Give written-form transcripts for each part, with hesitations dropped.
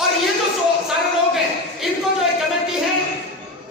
और ये जो सारे लोग हैं, इनको जो एक कमेटी है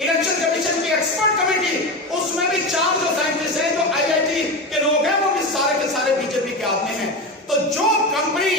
इलेक्शन कमीशन की एक्सपर्ट कमेटी, उसमें भी 4 जो साइंटिस्ट हैं, जो IIT के लोग हैं, वो भी सारे के सारे बीजेपी के आदमी हैं। तो जो कंपनी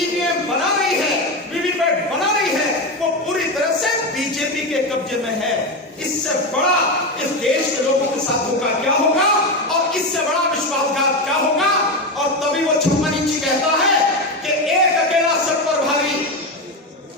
EVM बना रही है, वीवीपैट बना रही है, वो पूरी तरह से बीजेपी के कब्जे में है। इससे बड़ा इस देश के लोगों के साथ धोखा क्या होगा और इससे बड़ा विश्वासघात क्या होगा। और तभी वो 56 इंची कहता है कि एक अकेला सब पर भारी,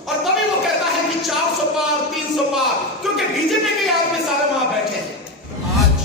और तभी वो कहता है कि 400 पार 300 पार, क्योंकि बीजेपी के आदमी सारे वहां बैठे हैं। आज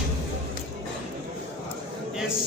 इस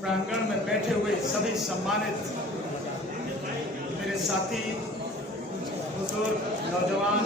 प्रांगण में बैठे हुए सभी सम्मानित मेरे साथी, बुजुर्ग, नौजवान,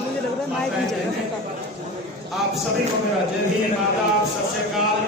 आप सभी को मेरा जय हिंद, आदाब, सत श्री अकाल,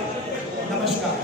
नमस्कार।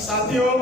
साथियों,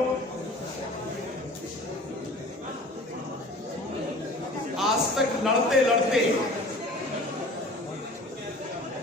आज तक लड़ते लड़ते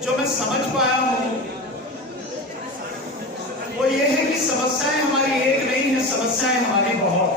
जो मैं समझ पाया हूं वो ये है कि समस्याएं हमारी एक नहीं है, समस्याएं हमारी बहुत।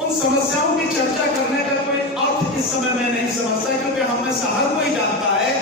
उन समस्याओं की चर्चा करने का कोई अर्थ इस समय में नहीं समझता, क्योंकि हम में से हर कोई जानता है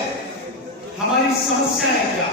हमारी समस्याएं क्या।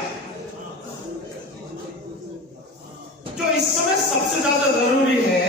जो इस समय सबसे ज्यादा जरूरी है,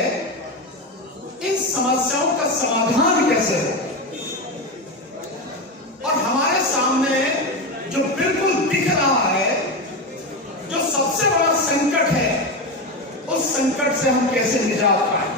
इन समस्याओं का समाधान कैसे हो। और हमारे सामने जो बिल्कुल दिख रहा है, जो सबसे बड़ा संकट है, उस संकट से हम कैसे निजात पाए,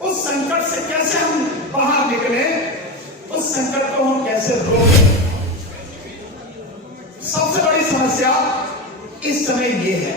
उस संकट से कैसे हम बाहर निकले, उस संकट को हम कैसे रोकें। सबसे बड़ी समस्या इस समय ये है।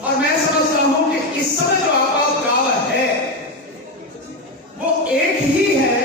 और मैं समझता हूं कि इस समय जो आपातकाल है वो एक ही है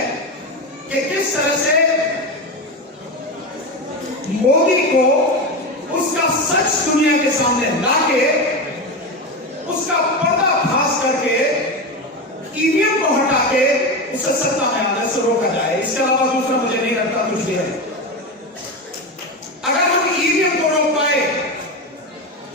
कि किस तरह से मोदी को उसका सच दुनिया के सामने लाके उसका पर्दाफाश करके EVM को हटा के उसे सत्ता में आने से रोका जाए। इसके अलावा दूसरा मुझे नहीं लगता कुछ भी है। अगर हम EVM को रोक पाए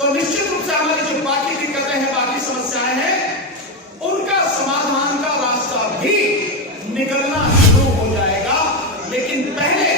तो निश्चित रूप से हमारी जो बाकी दिक्कतें हैं, बाकी समस्याएं हैं, उनका समाधान का रास्ता भी निकलना शुरू हो जाएगा। लेकिन पहले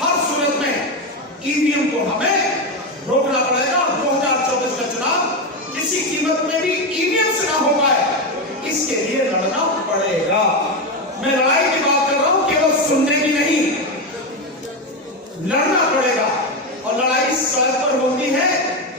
हर सूरत में EVM को हमें रोकना पड़ेगा। 2024 का चुनाव किसी कीमत में भी EVM से ना हो पाए, इसके लिए लड़ना पड़ेगा। मैं लड़ाई की बात कर रहा हूं, केवल सुनने की नहीं, लड़ना पड़ेगा। और लड़ाई सड़क पर होती है,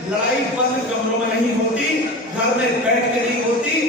लड़ाई बंद कमरों में नहीं होती, घर में बैठ के नहीं होती,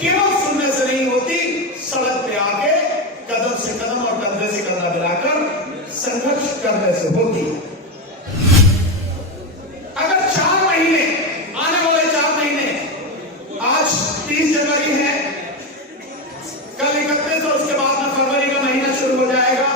केवल सुनने से नहीं होती, सड़क पे आके कदम से कदम और कंधे से कंधा मिलाकर संघर्ष करने से होती। अगर 4 महीने, आने वाले 4 महीने, आज 30 जनवरी है, कल 31 और उसके बाद में फरवरी का महीना शुरू हो जाएगा।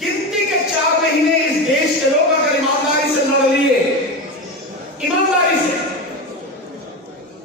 गिनती के 4 महीने इस देश के लोग अगर ईमानदारी से लड़ लिए, ईमानदारी से,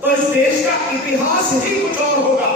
तो इस देश का इतिहास ही कुछ और होगा।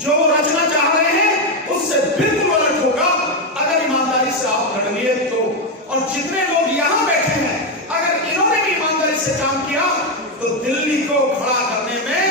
जो रचना चाह रहे हैं उससे बिल्कुल अलग होगा अगर ईमानदारी से आप लड़ लिए तो। और जितने लोग यहां बैठे हैं, अगर इन्होंने भी ईमानदारी से काम किया तो दिल्ली को खड़ा करने में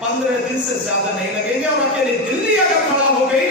15 दिन से ज्यादा नहीं लगेंगे। और अकेली दिल्ली अगर खड़ा हो गई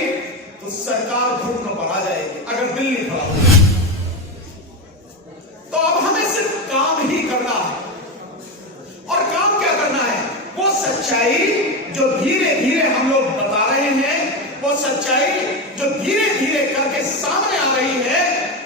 तो सरकार घुटनों पर आ जाएगी। अगर दिल्ली खड़ा हो गई तो अब हमें सिर्फ काम ही करना है। और काम क्या करना है? वो सच्चाई जो धीरे धीरे हम लोग बता रहे हैं, वो सच्चाई जो धीरे धीरे करके सामने आ रही है,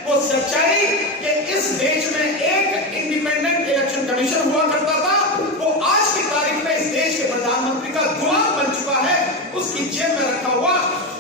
वो सच्चाई कि इस देश में एक इंडिपेंडेंट इलेक्शन कमीशन हुआ करता था, वो आज की तारीख में इस देश के प्रधानमंत्री का गुलाम बन चुका है। उसकी जेब में रखा हुआ,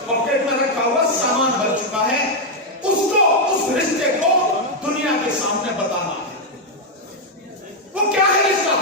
पॉकेट में रखा हुआ सामान बन चुका है। उसको, उस रिश्ते को दुनिया के सामने बताना है। वो क्या है रिश्ता?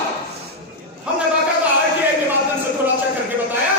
हमने बाकायदा RTI के माध्यम से खुलासा करके बताया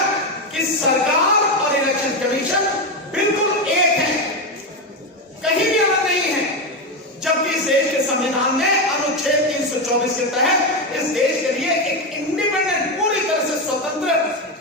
कि सरकार और इलेक्शन कमीशन बिल्कुल एक है, कहीं भी अलग नहीं है। जबकि इस देश के संविधान ने अनुच्छेद 324 के तहत इस देश के लिए एक इंडिपेंडेंट, पूरी तरह से स्वतंत्र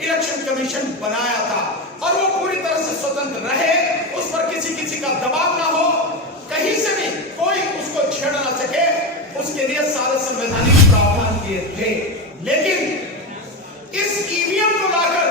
इलेक्शन कमीशन बनाया था। और वो पूरी तरह से स्वतंत्र रहे, उस पर किसी का दबाव ना हो, कहीं से भी कोई उसको भारतीय थे। लेकिन इस ईवीएम को लाकर,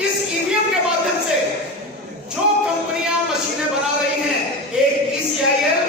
इस ईवीएम के माध्यम से जो कंपनियां मशीनें बना रही हैं, एक ECIL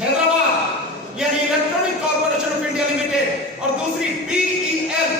हैदराबाद यानी electronic corporation of India limited और दूसरी BEL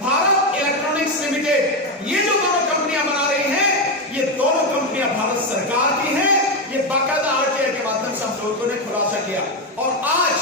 भारत इलेक्ट्रॉनिक्स लिमिटेड, ये जो दोनों कंपनियां बना रही हैं, ये दोनों कंपनियां भारत सरकार की हैं। ये बाकायदा RTI के माध्यम से हम लोगों ने खुलासा किया और आज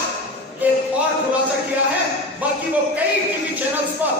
एक और खुलासा किया है। बाकी वो कई टीवी चैनल्स पर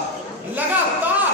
लगातार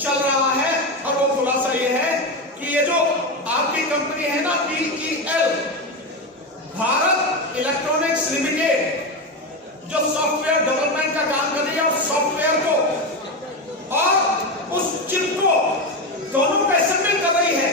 चल रहा है और वो खुलासा ये है कि ये जो आपकी कंपनी है ना BEL भारत इलेक्ट्रॉनिक्स लिमिटेड, जो सॉफ्टवेयर डेवलपमेंट का काम कर रही है और सॉफ्टवेयर को और उस चिप को दोनों को असेंबल कर रही है,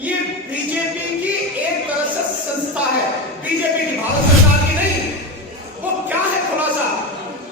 ये बीजेपी की एक तरह से संस्था है, बीजेपी की, भारत सरकार की नहीं। वो क्या है खुलासा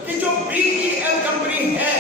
कि जो BEL कंपनी है,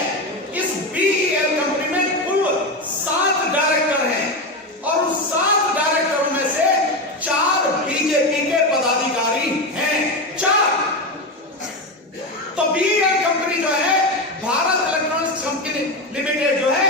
इस BEL कंपनी में कुल 7 डायरेक्टर हैं और उस 7 डायरेक्टरों में से 4 बीजेपी के पदाधिकारी हैं। 4 तो BEL कंपनी जो है, भारत इलेक्ट्रॉनिक्स कंपनी लिमिटेड जो है,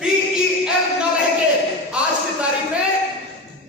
BEL न रह के आज की तारीख में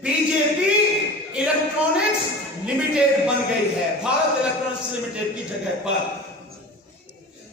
बीजेपी इलेक्ट्रॉनिक्स लिमिटेड बन गई है, भारत इलेक्ट्रॉनिक्स लिमिटेड की जगह पर।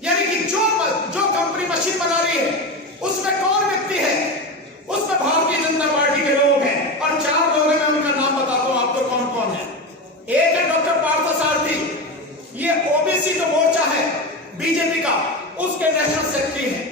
यानी कि जो कंपनी मशीन बना रही है उसमें कौन व्यक्ति है, उसमें भारतीय जनता पार्टी के लोग हैं और 4 लोग हैं। मैं उनका नाम बताता हूं आपको कौन कौन है। एक है डॉक्टर पार्थसारथी, ये ओबीसी जो मोर्चा है बीजेपी का, उसके नेशनल सेक्रेटरी हैं,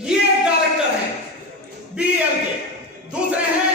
ये एक डायरेक्टर है BEL के। दूसरे हैं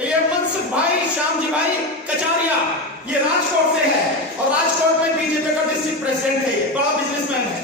ये मनसुख भाई, श्यामजी भाई कचारिया, ये राजकोट से है और राजकोट में बीजेपी का डिस्ट्रिक्ट प्रेसिडेंट है, ये बड़ा बिजनेसमैन है,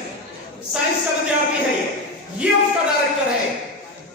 साइंस का विद्यार्थी है, ये उसका डायरेक्टर है।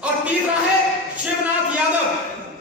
और तीसरा है शिवनाथ यादव,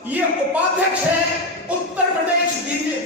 ये उपाध्यक्ष है उत्तर प्रदेश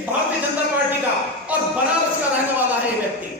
भारतीय जनता पार्टी का और बनारस का रहने वाला है ये व्यक्ति,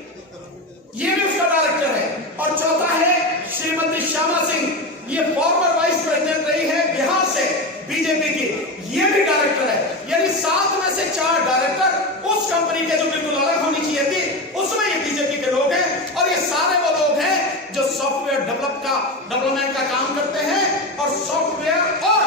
ये भी उसका डायरेक्टर है। और चौथा है श्रीमती श्यामा सिंह, ये फॉर्मर वाइस प्रेसिडेंट रही है बिहार से बीजेपी की, ये भी डायरेक्टर है। यानी 7 में से 4 डायरेक्टर उस कंपनी के जो बिल्कुल अलग होनी चाहिए थी, उसमें ये बीजेपी के लोग हैं। और ये सारे वो लोग हैं जो सॉफ्टवेयर डेवलपमेंट का काम करते हैं और सॉफ्टवेयर और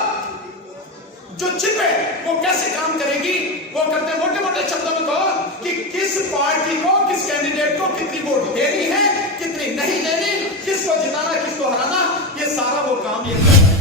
जो चिप है वो कैसे काम करेगी वो करते हैं। मोटे मोटे शब्दों में कहो कि किस पार्टी को, किस कैंडिडेट को कितनी वोट देनी है, कितनी नहीं देनी, किसको जिताना, किसको हराना, ये सारा वो काम ये करते हैं।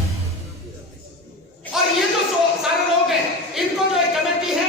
और ये जो सारे लोग हैं, इनको जो एक कमेटी है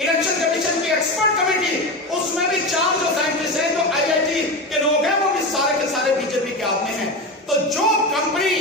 इलेक्शन कमीशन की एक्सपर्ट कमेटी, उसमें भी 4 जो साइंटिस्ट हैं, जो IIT के लोग हैं, वो भी सारे के सारे बीजेपी के आदमी हैं। तो जो कंपनी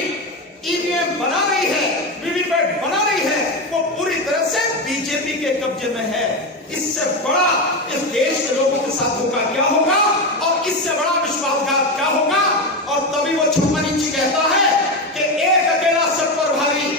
EVM बना रही है, वीवीपैट बना रही है, वो पूरी तरह से बीजेपी के कब्जे में है। इससे बड़ा इस देश के लोगों के साथ धोखा क्या होगा और इससे बड़ा विश्वासघात क्या होगा। और तभी वो 56 इंची कहता है कि एक अकेला सब पर भारी,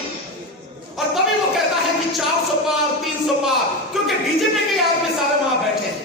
और तभी वो कहता है कि 400 पार 300 पार, क्योंकि बीजेपी के आदमी सारे वहां बैठे हैं।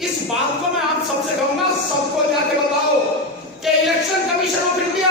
इस बात को मैं आप सबसे कहूंगा, सबको जाके बताओ कि इलेक्शन कमीशन ऑफ इंडिया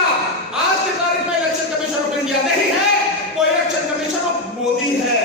आज की तारीख में इलेक्शन कमीशन ऑफ इंडिया नहीं है, वो इलेक्शन कमीशन ऑफ मोदी है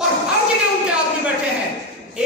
और हर जगह उनके आदमी बैठे हैं।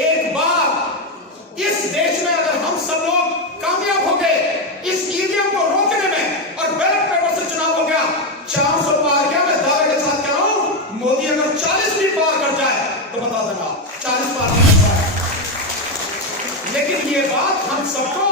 एक बार इस देश में अगर हम सब लोग कामयाब हो गए इस EVM को रोकने में और बैलेट पेपर से चुनाव हो गया, 400 पार क्या, मैं दावे के साथ कह रहा हूं, मोदी अगर 40 भी पार कर जाए तो बता देना 40 पार नहीं होता है। लेकिन ये बात हम सबको,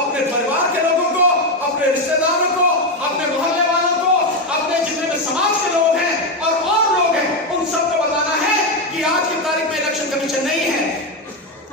अपने परिवार के लोगों को, अपने रिश्तेदारों को, अपने मोहल्ले वालों को, अपने जितने भी समाज के लोग हैं और लोग हैं, उन सबको बताना है कि आज की तारीख में इलेक्शन कमीशन नहीं है।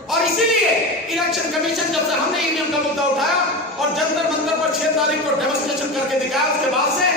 और इसीलिए इलेक्शन कमीशन, जब से हमने EVM का मुद्दा उठाया और जंतर मंतर पर 6 तारीख को डेमोन्स्ट्रेशन करके दिखाया, उसके बाद से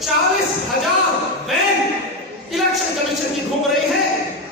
40,000 वैन इलेक्शन कमीशन की घूम रही है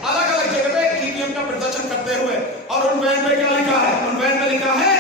अलग अलग जगह पे EVM का प्रदर्शन करते हुए। और उन वैन पे क्या लिखा है? उन वैन में लिखा है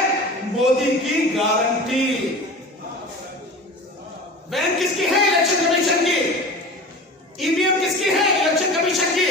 मोदी की गारंटी। वैन किसकी है? इलेक्शन कमीशन की। EVM किसकी है? इलेक्शन कमीशन की।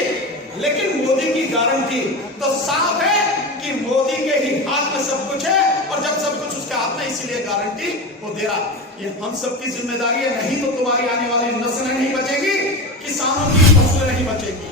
लेकिन मोदी की गारंटी, तो साफ है कि मोदी के ही हाथ में सब कुछ है और जब सब कुछ उसके हाथ में, इसीलिए गारंटी वो दे रहा। ये हम सबकी जिम्मेदारी है, नहीं तो तुम्हारी आने वाली नस्लें नहीं बचेगी, किसानों की फसलें नहीं बचेगी।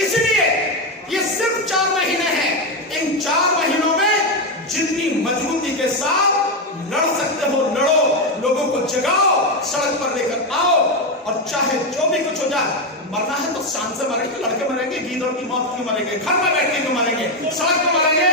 इसलिए ये सिर्फ 4 महीने हैं, इन 4 महीनों में जितनी मजबूती के साथ जगाओ, सड़क पर लेकर आओ, और चाहे जो भी कुछ हो जाए, मरना है तो शान से मरेंगे, लड़के मरेंगे, गीदड़ की मौत क्यों मरेंगे, घर में बैठ के क्यों मरेंगे, सड़क पर मरेंगे।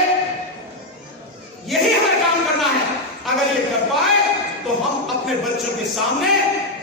यही हमें काम करना है। अगर ये कर पाए तो हम अपने बच्चों के सामने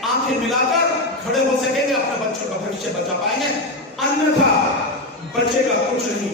आंखें मिलाकर खड़े हो सकेंगे, अपने बच्चों का भविष्य बचा पाएंगे। अन्यथा बचेगा कुछ नहीं,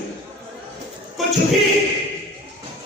कुछ भी।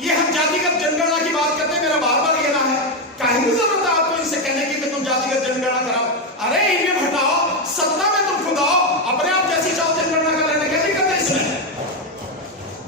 ये हम जातिगत जनगणना की बात करते हैं, मेरा बार बार कहना है, काहे की जरूरत है आपको इनसे कहने की कि तुम जातिगत जनगणना कराओ? अरे इन्हें हटाओ, सत्ता में तुम खुद आओ, अपने आप जैसी चाहो जनगणना कर लेने, क्या दिक्कत है इसमें?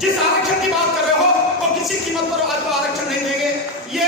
जिस आरक्षण की बात कर रहे हो वो किसी कीमत पर आज आरक्षण नहीं देंगे। ये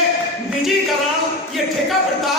निजीकरण, ये ठेका प्रथा,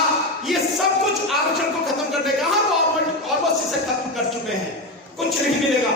ये सब कुछ आरक्षण को खत्म करने का हम गवर्नमेंट ऑलमोस्ट इसे खत्म कर चुके हैं। कुछ नहीं मिलेगा।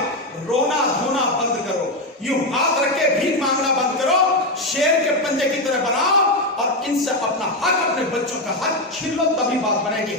रोना धोना बंद करो, यूं हाथ रख के भीख मांगना बंद करो, शेर के पंजे की तरह बनाओ, और इनसे अपना हक, अपने बच्चों का हक छीन लो, तभी बात बनेगी।